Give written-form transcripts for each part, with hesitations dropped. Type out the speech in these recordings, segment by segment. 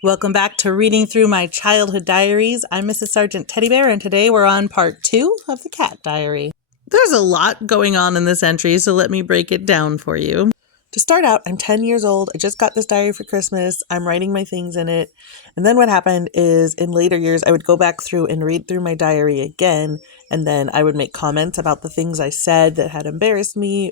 Welcome back to Reading Through My Childhood Diaries. I'm MrsSgtTeddyBear, and today we're on part 2 of the Cat Diary. There's a lot going on in this entry, so let me break it down for you. To start out, I'm 10 years old. I just got this diary for Christmas. I'm writing my things in it. And then what happened is in later years, I would go back through and read through my diary again. And then I would make comments about the things I said that had embarrassed me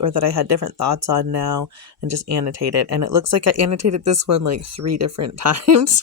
or that I had different thoughts on now and just annotate it. And it looks like I annotated this one like 3 different times.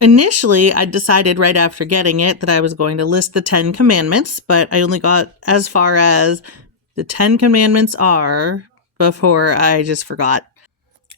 Initially, I decided right after getting it that I was going to list the 10 commandments, but I only got as far as the 10 commandments are before I just forgot.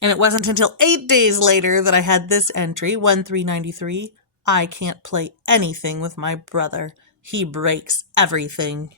And it wasn't until 8 days later that I had this entry, 1393. I can't play anything with my brother. He breaks everything.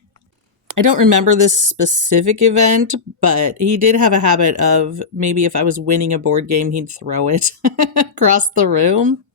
I don't remember this specific event, but he did have a habit of maybe if I was winning a board game, he'd throw it across the room.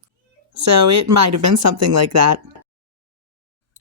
So it might have been something like that.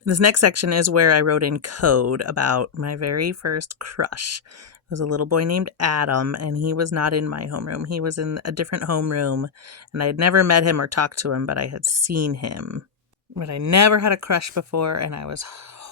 This next section is where I wrote in code about my very first crush. It was a little boy named Adam, and he was not in my homeroom. He was in a different homeroom, and I had never met him or talked to him, but I had seen him. But I never had a crush before, and I was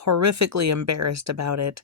horrifically embarrassed about it.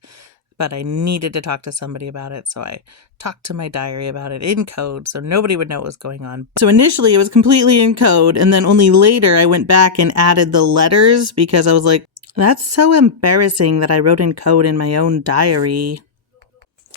But I needed to talk to somebody about it, so I talked to my diary about it in code so nobody would know what was going on. So initially it was completely in code, and then only later I went back and added the letters because I was like, that's so embarrassing that I wrote in code in my own diary.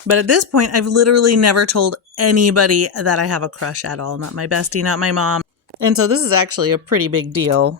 But at this point, I've literally never told anybody that I have a crush at all. Not my bestie, not my mom. And so this is actually a pretty big deal.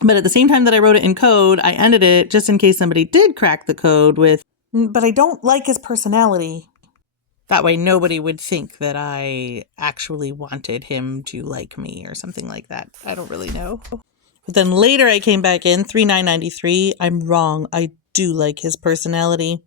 But at the same time that I wrote it in code, I ended it just in case somebody did crack the code with, but I don't like his personality. That way nobody would think that I actually wanted him to like me or something like that. I don't really know. But then later I came back in, 3993. I'm wrong. I do like his personality.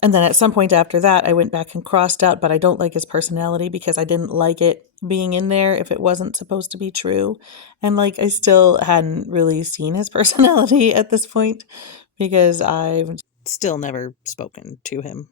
And then at some point after that, I went back and crossed out, but I don't like his personality because I didn't like it being in there if it wasn't supposed to be true. And like, I still hadn't really seen his personality at this point because I've still never spoken to him.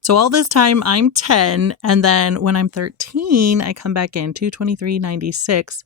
So all this time I'm 10, and then when I'm 13, I come back in 22396.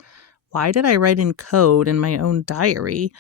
Why did I write in code in my own diary?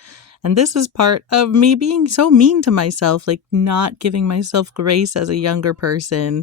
And this is part of me being so mean to myself, like not giving myself grace as a younger person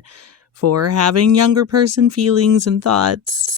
for having younger person feelings and thoughts.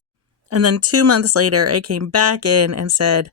And then 2 months later, I came back in and said,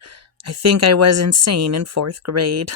I think I was insane in 4th grade.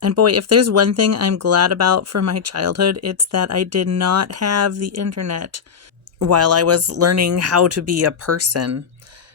And boy, if there's one thing I'm glad about for my childhood, it's that I did not have the internet while I was learning how to be a person.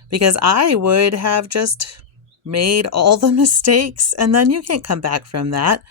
Because I would have just made all the mistakes, and then you can't come back from that.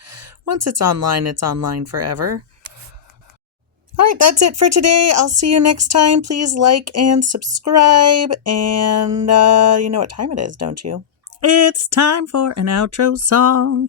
Once it's online forever. All right, that's it for today. I'll see you next time. Please like and subscribe, and you know what time it is, don't you? It's time for an outro song.